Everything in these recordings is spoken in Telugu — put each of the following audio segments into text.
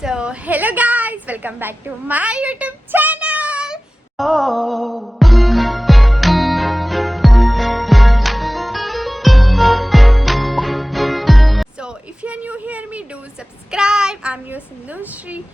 So hello guys, welcome back to my YouTube channel. So if you're new here, me do subscribe. I'm your Sindhushri.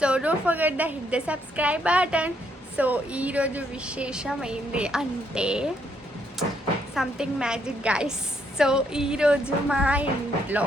So don't forget to hit the subscribe button. So ee roju vishesham endi ante something magic guys. So ఈరోజు మా ఇంట్లో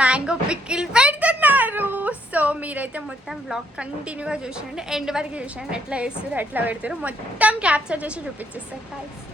మ్యాంగో పికిల్ పెడుతున్నారు. సో మీరైతే మొత్తం బ్లాగ్ కంటిన్యూగా చూసినండి, ఎండ్ వరకు చూసినండి. ఎట్లా చేస్తారు ఎట్లా పెడతారు మొత్తం క్యాప్చర్ చేసి చూపించేస్తారు guys.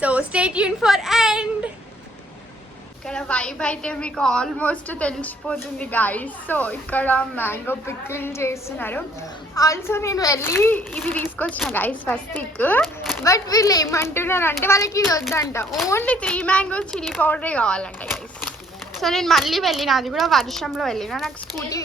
So stay tune for end. ఇక్కడ వైబ్ అయితే మీకు ఆల్మోస్ట్ తెలిసిపోతుంది గైస్. సో ఇక్కడ మ్యాంగో పికిల్ చేస్తున్నారు. ఆల్సో నేను వెళ్ళి ఇది తీసుకొచ్చిన గైస్ ఫస్ట్ వీక్. బట్ వీళ్ళు ఏమంటున్నారు అంటే వాళ్ళకి ఇది వద్దంట, ఓన్లీ 3 మ్యాంగోస్ చిల్లీ పౌడరే కావాలంట గైస్. సో నేను మళ్ళీ వెళ్ళిన, అది కూడా వర్షంలో వెళ్ళిన. నాకు స్కూటీ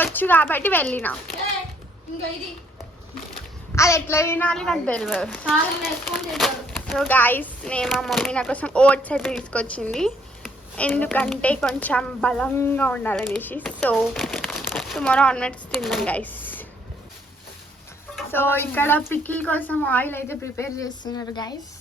వచ్చు కాబట్టి వెళ్ళిన. అది ఎట్లా తినాలి నాకు తెలియదు. సో గాయస్ మా మమ్మీ నా కోసం ఓట్స్ అయితే తీసుకొచ్చింది, ఎందుకంటే కొంచెం బలంగా ఉండాలనేసి. సో టుమారో ఆన్వర్డ్స్ తిందాం గైస్. సో ఇక్కడ పికిల్ కోసం ఆయిల్ అయితే ప్రిపేర్ చేస్తున్నారు గైస్.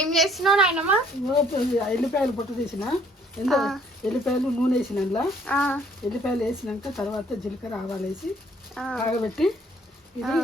ఏం చేస్తున్నావు నాయనమ్మా? ఎల్లిపాయలు పొట్టు తీసిన, ఎల్లిపాయలు నూనె వేసిన, ఎల్లిపాయలు వేసినాక తర్వాత జీలకర్ర ఆవాలు వేసి ఆగబెట్టి ఇది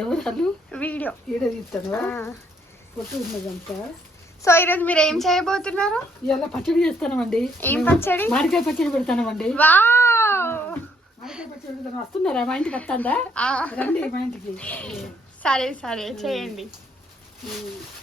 ఎవరు వీడియో తీస్తాను పొట్టు ఉన్నదంతా. సో ఈరోజు మీరు ఏం చేయబోతున్నారు? ఇలా పచ్చడి చేస్తామండి. ఏం పచ్చడి? మామిడికాయ పచ్చడి పెడతామండి. మామిడికాయ పచ్చడి పెడతాను. వస్తున్నారా మా ఇంటికి? వస్తుందా? రండి మా ఇంటికి. సరే సరే చేయండి.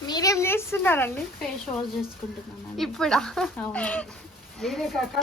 మీరేం చేస్తున్నారండి? ఫేస్ వాష్ చేసుకుంటున్నాను ఇప్పుడా?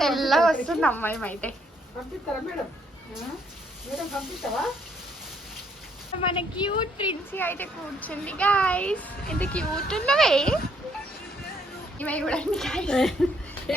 తెల్లగా వస్తుంది అమ్మాయి అయితే. పంపిస్తారా మేడం? మేడం పంపిస్తావా? మన క్యూట్ ప్రిన్సీ అయితే కూర్చుంది గాయస్. ఎంత క్యూట్ ఉన్నవే ఇవి కూడా.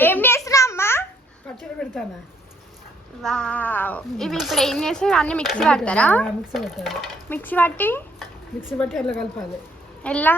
ఏం చేస్తున్నా అమ్మా? పచ్చడి పెడతానా? వావ్. ఇవి ఇప్పుడు ఏం చేస్తారు? అన్ని మిక్సీ పడతారా? మిక్సీ పట్టి అట్లా కలపాలి. ఎలా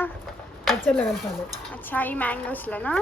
పచ్చడిలో కలపాలి. అచ్చా ఈ మ్యాంగోస్లోనా?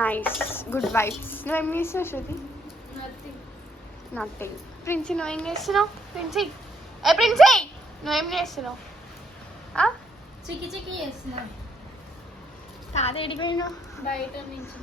Nice, good vibes. నువ్వేం చేస్తున్నావు శృతి? నథింగ్. ప్రిన్సీ నువ్వేం చేస్తున్నావు? ప్రిన్సీ నువ్వేం చేస్తున్నావు? చికి చికి చేస్తున్నా. తాత ఎడిపోయినా? బయట నుంచి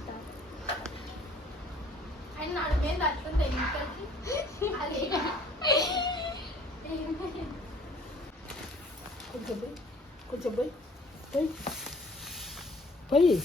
కొంచెం పోయి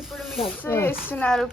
ఇప్పుడు మిక్స్ చేస్తున్నారు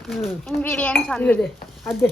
ఇంగ్రీడియంట్స్ అన్ని. అదే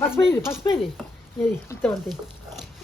పసుపు ఇంతమంది.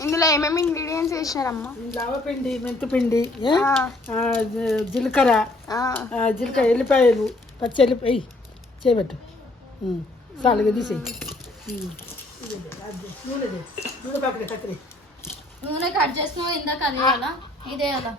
ఇందులో ఏమేమి ఇంగ్రీడియంట్స్ వేసినారమ్మా? లావపిండి, మెంతిపిండి, జీలకర్ర, ఎల్లిపాయలు, పచ్చి ఎల్లిపాయ చేయబెట్టు. సాలుగా తీసేయి. నూనె కట్ చేసినావు ఇందాక. అది వేయాలా? ఇదే అలా?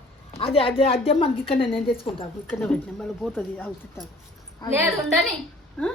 అదే మనకి ఇక్కడ నేను తెచ్చుకుంటాను. ఇక్కడ పెట్టినా మళ్ళీ పోతుంది. అవుతాను లేదు ఉండని.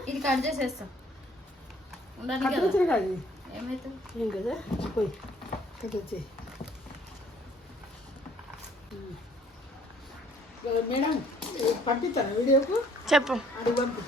ఇది కట్ చేసేస్తాం. కాదు ఏమవుతుంది? ఏం కదా పోయి వచ్చి మేడం పంపిస్తాను వీడియోకు. చెప్పు. అది పంపి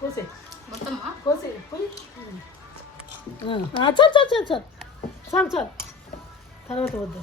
పోసే మొత్తమా? పోసే పోయి చాలు తర్వాత వద్దు.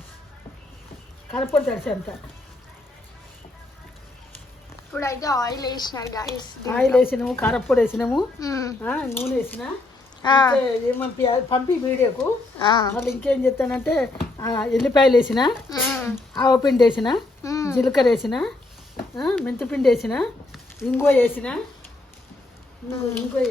కలపొద్దు తడిసి అంతా. ఇప్పుడైతే ఆయిల్ వేసినారు గాయస్. ఆయిల్ వేసినాము, కారప్పొడి వేసినాము, నూనె వేసిన. పంపి వీడియోకు. మళ్ళీ ఇంకేం చెప్తానంటే ఎల్లిపాయలు వేసిన, ఆవపిండి వేసిన, జీలకర్ర వేసిన, మెంతిపిండి వేసిన, ఇంగువ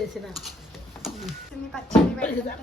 వేసిన.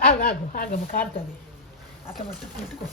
ఆగమ్మ కారుతుంది. అట్లా పెట్టుకో.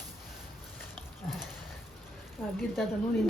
గింత నూనె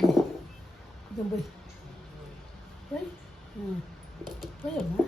కొంచెం పోయమ్మా.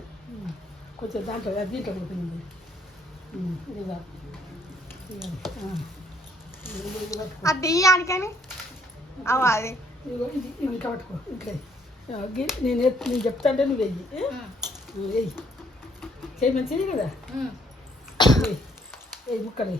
కొంచెం దాంట్లో దీంట్లో కొడుతుంది. అది కానీ అది ఇవి పట్టుకో. ఇట్లా నేను చెప్తా అంటే నువ్వు వెయ్యి చేయి. మంచిది కదా. వెయ్యి ముక్కలు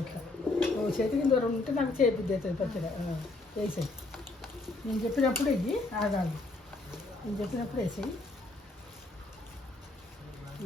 అట్లా. చేతికి దూరం ఉంటే నాకు చేపిద్ది అవుతుంది పచ్చడి. వేసాయి నేను చెప్పినప్పుడు ఇది ఆగాలి. నేను చెప్పినప్పుడు వేసేయి.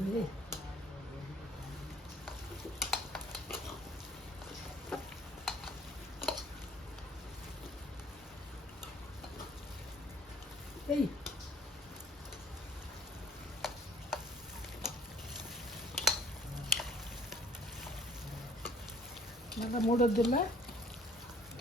ఇది ఏయ్. మళ్ళీ 3 వద్దుల్లో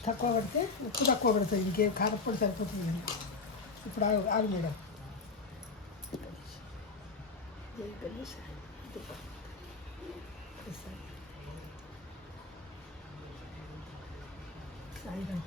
తక్కువ పడితే ఉప్పు తక్కువ పడుతుంది. ఇంకేం కారపొడి సరిపోతుంది కానీ ఇప్పుడు ఆగు మేడం. సాయిరాం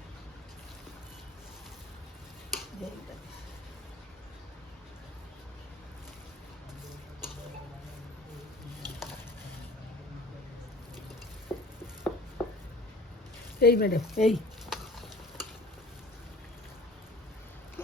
ఏయ్ మేడం ఏయ్.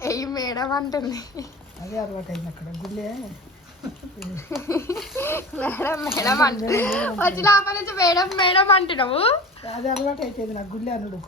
ఏయ్ మేడం అంటుంది. అదే అలవాటు అయింది అక్కడ గుళ్ళే. మేడం మేడం అంటుంది. వచ్చి లోపల నుంచి మేడం మేడం అంటున్నావు. అదే అలవాటు అయిపోయింది నాకు గుళ్ళే అనుడు.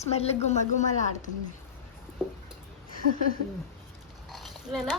స్మెల్ గుమ్మ గుమ్మలాడుతుంది. లేదా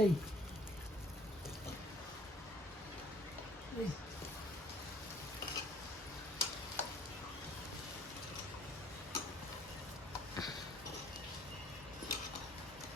ఏయ్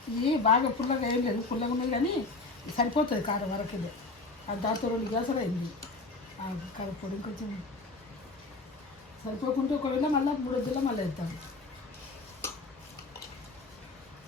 ఇది బాగా పుల్లగా ఏం లేదు, పుల్లగా ఉన్నది కానీ సరిపోతుంది కారం వరకు. అది దాంతో 2 గ్లాసులు అయింది కారపొడి. ఇంకొంచెం సరిపోకుంటే ఒకవేళ మళ్ళీ 3 వద్దుల్లో మళ్ళీ వేస్తాం.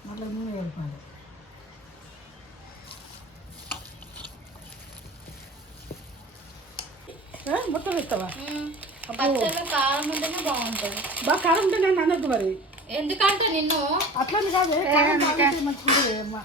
మళ్ళీ నూనె కలపాలి. మొత్తం వేస్తావా? పచ్చళ్ళు కారం ఉంటేనే బాగుంటుంది. బాగా కారం ఉంటే నేను అనద్దు మరి. ఎందుకంటే నిన్ను అట్లని కాదు మంచిగా ఉంటుంది అమ్మా.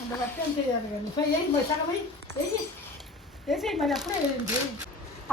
అంత బట్టి ఏం చేయాలి కానీ వేయి మరి సగం వేసేయి మరి అప్పుడే వేయండి.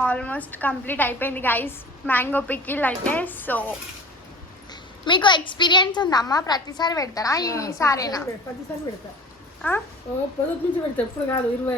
ఆల్మోస్ట్ కంప్లీట్ అయిపోయింది గైస్ మ్యాంగో పికిల్ అయితే. సో మీకు ఎక్స్పీరియన్స్ ఉందమ్మా? ప్రతిసారి పెడతారా ఈసారేనా? ప్రతిసారి పెడతా. పొద్దుటి నుంచి పెడతా, ఇప్పుడు కాదు. 20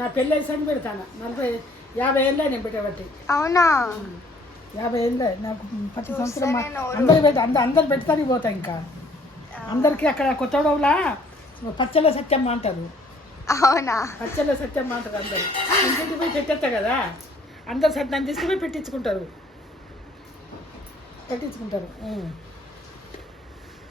నా పెళ్ళి అయ్యేసరికి పెడతాను. 40-50 ఏళ్ళ నేను పెట్టబట్టి. అవునా? 50 ఏళ్ళ నాకు. ప్రతి సంవత్సరం అందరు పెడతానికి పోతా. ఇంకా అందరికి అక్కడ కొత్తగూడెంలా పచ్చళ్ళ సత్యమ్మ అంటారు. అవునా? పచ్చళ్ళ సత్యమ్మ అంటారు. అందరు ఇంటికి పోయి పెట్టేస్తా కదా, అందరు సత్యాన్ని తీసుకుపోయి పెట్టించుకుంటారు.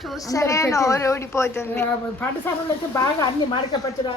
చూస్తేనే నోరు ఊడిపోతుంది. పాఠశాలలో అయితే బాగా అన్ని మామిడికాయ పచ్చడ,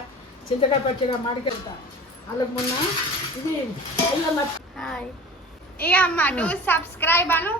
చింతకాయ పచ్చడ, మామిడికాయ వాళ్ళకి మొన్న ఇది ఇక అమ్మ డూ సబ్స్క్రైబ్ అను.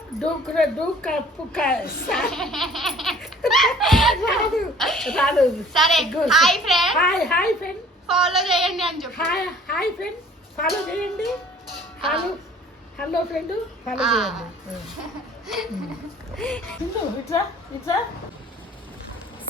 రాదు. సరే hi friend. Hi friend follow చేయండి అని చెప్పి. హాయ్ ఫ్రెండ్ ఫాలో చేయండి. హలో ఫ్రెండ్ ఫాలో చేయండి. ఇట్లా.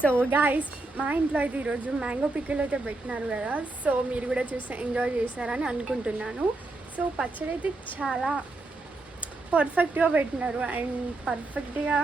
సో గాయస్ మా ఇంట్లో అయితే ఈరోజు మ్యాంగో పికిల్ అయితే పెట్టినారు కదా. సో మీరు కూడా చూసి ఎంజాయ్ చేశారని అనుకుంటున్నాను. సో పచ్చడి అయితే చాలా పర్ఫెక్ట్గా పెట్టినారు అండ్ పర్ఫెక్ట్గా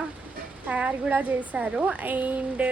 తయారు కూడా చేశారు. అండ్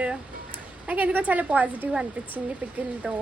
నాకు ఎందుకో చాలా పాజిటివ్ అనిపించింది పికిల్తో.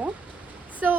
సో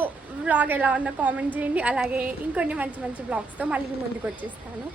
వ్లాగ్ ఎలా ఉందో కామెంట్ చేయండి. అలాగే ఇంకొన్ని మంచి మంచి వ్లాగ్స్తో మళ్ళీ మీ ముందుకు వచ్చేస్తాను.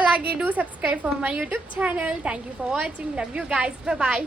అలాగే do subscribe for my YouTube channel. Thank you for watching. Love you guys. Bye.